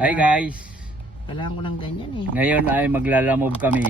Hi guys. Kailangan ko ng ganyan eh. Ngayon ay maglalamob kami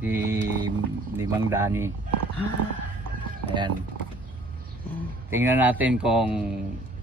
ni Mang Dani. Ayan. Tingnan natin kung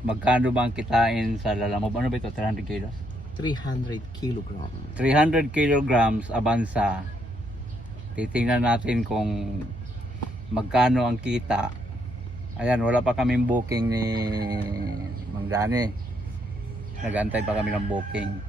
magkano bang kitain sa lalamob. Ano ba ito? 300 kilos? 300 kilograms. 300 kilograms Avanza. Titingnan natin kung magkano ang kita. Ayan, wala pa kaming booking ni Mang Dani. Nag-antay pa kami ng booking.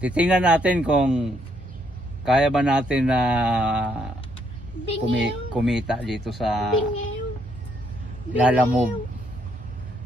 Titingnan natin kung kaya ba natin na kumita dito sa Lalamove.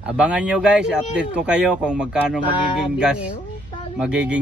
Abangan nyo guys, update ko kayo kung magkano magiging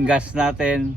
gas natin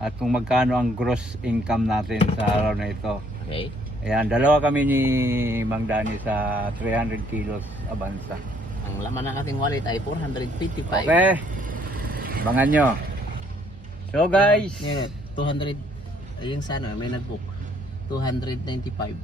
at kung magkano ang gross income natin sa araw na ito. Okay. Ayan, dalawa kami ni Mang Dani sa 300 kilos Avanza. Ang laman ng ating wallet ay 455. Okay, abangan nyo. So guys, 200, ayun sana, may nag-book. 295.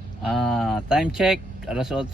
time check, alas 8.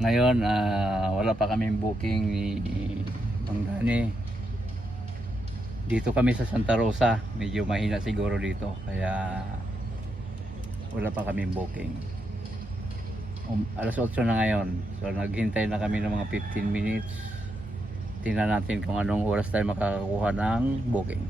Ngayon, wala pa kaming booking ni Mang Dani. Dito kami sa Santa Rosa, medyo mahina siguro dito, kaya wala pa kaming booking. Alas 8 na ngayon, so naghintay na kami ng mga 15 minutes. Tingnan natin kung anong oras tayo makakakuha ng booking.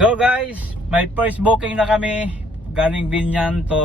So guys, may first booking na kami galing Binyan to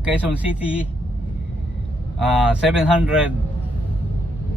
Quezon City. 700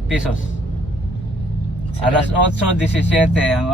pesos. Alas 8:17 ang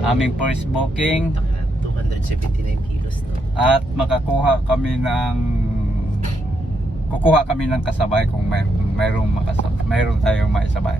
aming first booking. 279 kilos to. At kukuha kami ng kasabay kung mayroong tayong maisabay.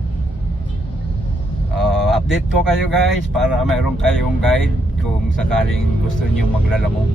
Update ko kayo guys para mayroong kayong guide kung sakaling gusto niyo maglalamog,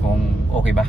kung okay ba.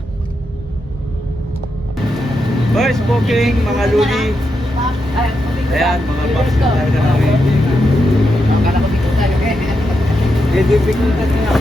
First booking mga luli. Ayan, mga box na tayo na namin. Akala ko dito tayo eh. Didipikutan nyo na.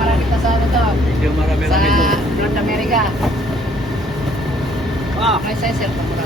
Marami ka sa ano to. Medyo marami-rami ito. Sa North America. May sensor pa muna.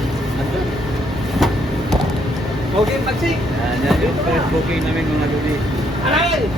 Okay, magsik! Yan yung first booking namin mga luli. Aray!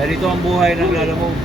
Ganito ang buhay ng lalamog.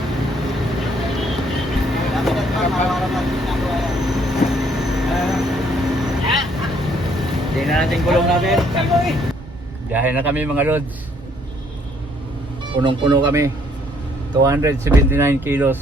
Tingnan natin gulong natin. Biyahe na kami mga lods. Punong-puno kami. 279 kilos.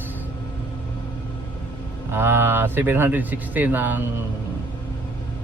716 ang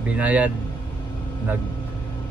binayad.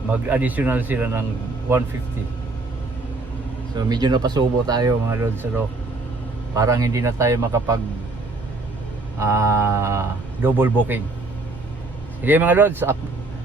Mag-additional sila ng 150. So medyo napasubo tayo mga lods. Parang hindi na tayo makapag double booking. Sige mga lods,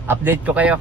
update ko kayo.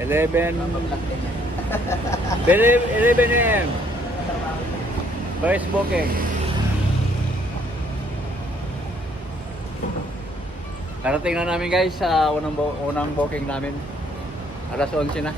11 AM first booking. Karating na namin guys sa unang booking namin. Alas 11 na.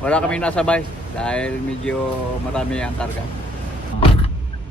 Wala kaming nasabay dahil medyo marami ang karga.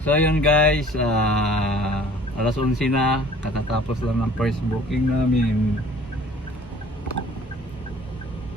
So yun guys, alas 11 na, katatapos lang ng first booking namin.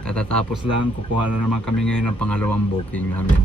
Katatapos lang, kukuha na naman kami ngayon ng pangalawang booking namin.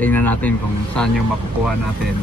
Tingnan natin kung saan yung makukuha natin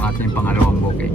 ang ating pangalawang booking.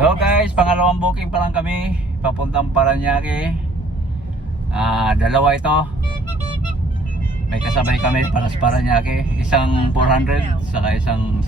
So guys, pangalawang booking pa lang kami, papuntang Paranaque. Dalawa ito. May kasabay kami para sa Paranaque, isang 400 saka isang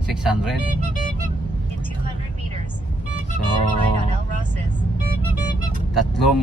600. So tatlong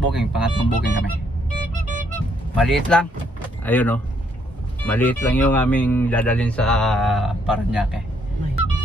booking, pangatlong booking kami. Maliit lang. Ayun maliit lang yung aming dadalhin sa Paranaque.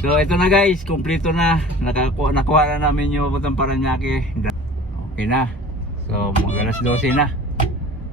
So ito na guys, kumpleto na. Nakuha na namin yung papuntang Paranaque. Okay na. So mga alas 12 na.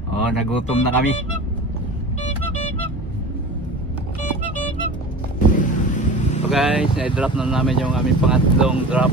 Nagutom na kami. So guys, i-drop na namin yung aming pangatlong drop.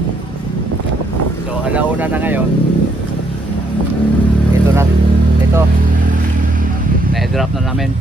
So alauna na ngayon. Ito na-drop na namin.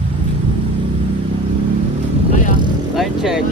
Time check,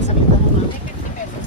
Sa dito mo ba? May 50 pesos.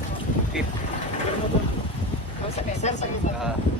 50. Sa pesos, sa dito.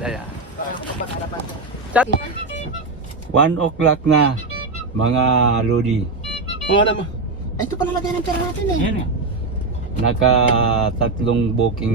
Daya. Pag-arapan ko. 1 o'clock na, mga Lodi. Oo naman. Ay, ito pa nalagay ng pera natin eh. Yan. Naka-tatlong booking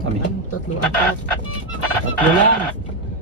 kami. Ano, tatlo, apat. Tatlo lang.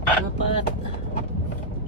Apat.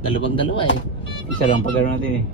Dalawa eh. Isa lang pag natin eh.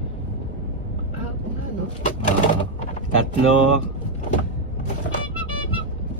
Ano? Tatlo.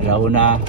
Alauna.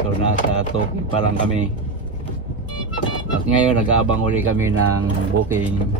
So nasa Tokyo pa lang kami. At ngayon nag-aabang uli kami ng booking.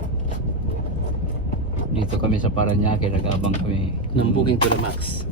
Dito kami sa Paranaque, nag-aabang kami. Ng booking to the max.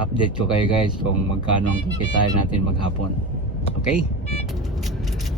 Update ko kayo guys kung magkano ang kikitain natin maghapon. Okay?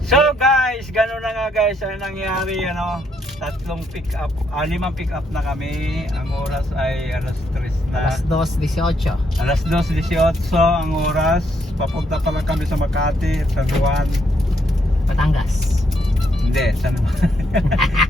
So guys, gano'n na nga guys ang nangyari, tatlong pick up, 5 pick up na kami. Ang oras ay alas 3 na. Alas 2:18. Alas 2:18 ang oras. Papunta pa lang kami sa Makati, San Juan. Batangas. Hindi, San Juan.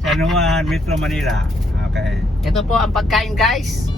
San Juan, Metro Manila. Okay. Ito po ang pagkain guys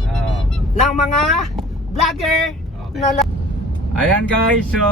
ng mga vlogger. Okay. Ayan guys, so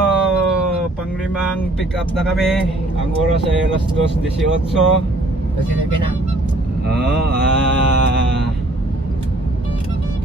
pang-5 pick up na kami. Ang oras ay alas 2:18. Kasi na.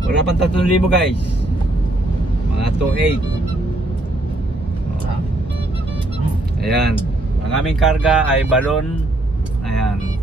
Wala pang 3,000 guys. Mga 2,800. Ayan. Ang aming karga ay balon. Ayan.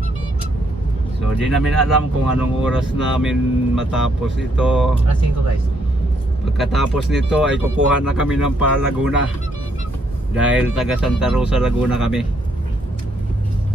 So di namin alam kung anong oras namin matapos ito. Alas 5 guys. Pagkatapos nito ay kukuha na kami ng Laguna. Dahil taga Santa Rosa, Laguna kami.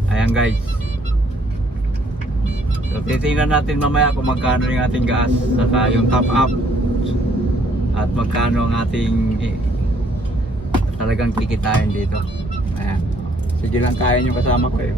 Ayan guys. So titingnan natin mamaya kung magkano yung ating gas, saka yung top up, at magkano ang ating talagang kikitain dito. Ayan. Sige lang, kaya nyo kasama ko eh.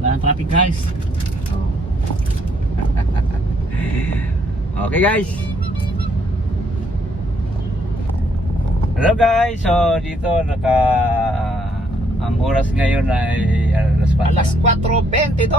Wala ng traffic guys. Okay guys. Hello guys. So dito ang oras ngayon ay alas 4. Alas 4:22.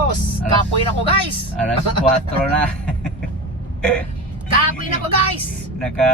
Kapoy na ko guys. Alas 4 na. Kapoy na ko guys. Naka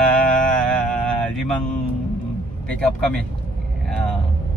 5 pick up kami.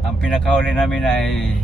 Ang pinakahuli namin ay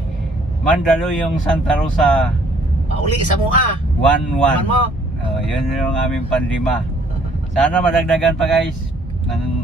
Mandaluyong Santa Rosa Pauli sa mua. 1-1. mo. Yun yung aming panlima. Sana madagdagan pa guys ng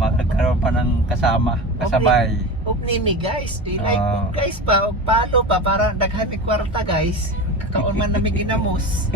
magkaroon pa ng kasabay. Upni mi guys. Di like guys pa. Palo pa para daghan mi kwarta guys. Kakaon man namin ginamos.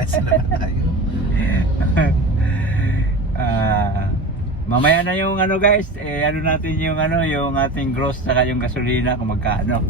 Asa naman tayo? Mamaya na yung guys, natin yung yung ating gross saka yung gasolina kung magkano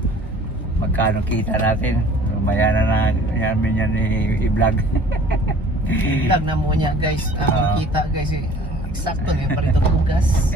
kita natin. Mamaya na namin yan i-vlog. Vlog na mo niya guys. Ang kita guys. Eksakto na yung parito tugas.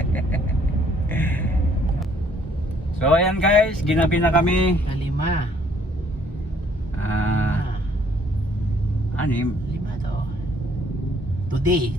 So ayan guys, ginabi na kami. 5. Anim. 5 to. Today.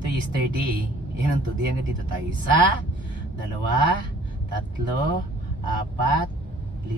Ito yesterday. Yan ang today. Hanggang dito tayo. 1, 2, 3, 4, 5. 5.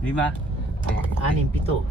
6, 7.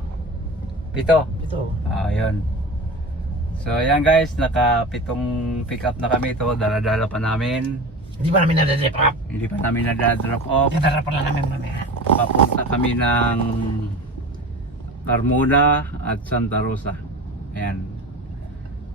7. 7. Yun. So ayan guys, naka 7 pick up na kami. Ito, dala-dala pa namin. Hindi pa namin nadadrop off. Hindi pa namin nadadrop off. Nadadrop pa lang namin mamaya. Papunta kami ng Carmona at Santa Rosa. Ayan.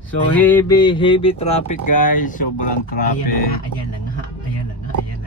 So heavy traffic guys. Sobrang traffic. Ayan na nga.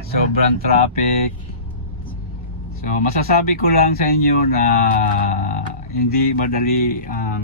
Sobrang traffic. So masasabi ko lang sa inyo na hindi madali ang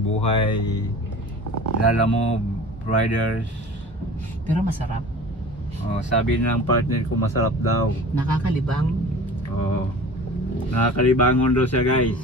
buhay Lalamove riders. Pero masarap. Sabi ng partner ko masarap daw. Nakakalibang. Nakakalibangon daw siya guys.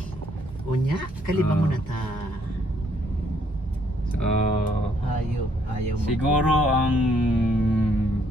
Unya, kalibang mo na ta. So Ayaw mo. siguro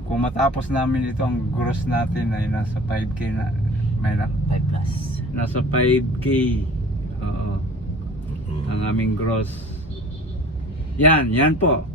kung matapos namin ito, ang gross natin ay nasa 5K na. May 5 plus. nasa 5K. Ang aming gross. Yan po.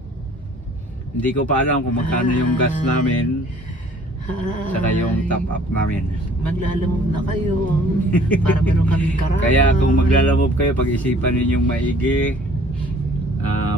Hindi ko pa alam kung magkano yung gas namin. Saka yung top up namin. Maglalamove na kayo para meron kaming karama. Kaya kung maglalamove kayo, pag-isipan ninyong maigi.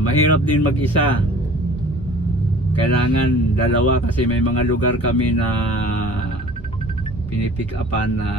Mahirap din mag-isa. Kailangan dalawa kasi may mga lugar kami na pinipick upan na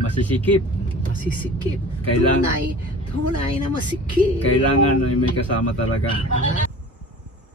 masisikip. Masisikip. Kailangan- Tunay na masikip. Kailangan ay may kasama talaga.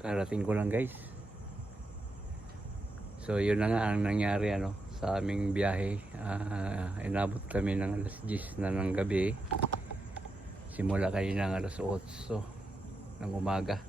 Karating ko lang guys. So yun na nga ang nangyari sa aming biyahe. Inabot kami ng alas 10 na ng gabi. Simula kanina ng alas 8 ng umaga.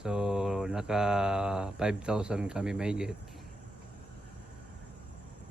So naka 5,000 kami mahigit.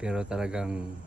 Pero talagang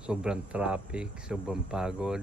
sobrang traffic, sobrang pagod.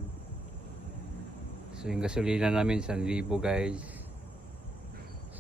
So yung gasolina namin 1,000 guys.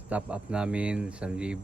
Stop up namin 1,000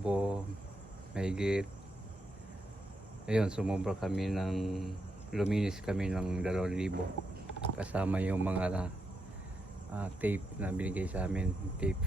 mahigit. Ayun, sumobra kami luminis kami ng 2,000 kasama yung mga tape na binigay sa amin, tape.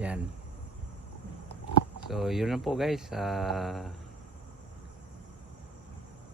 Yan. So yun lang po guys.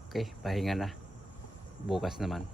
Okay, pahinga na. Bukas naman.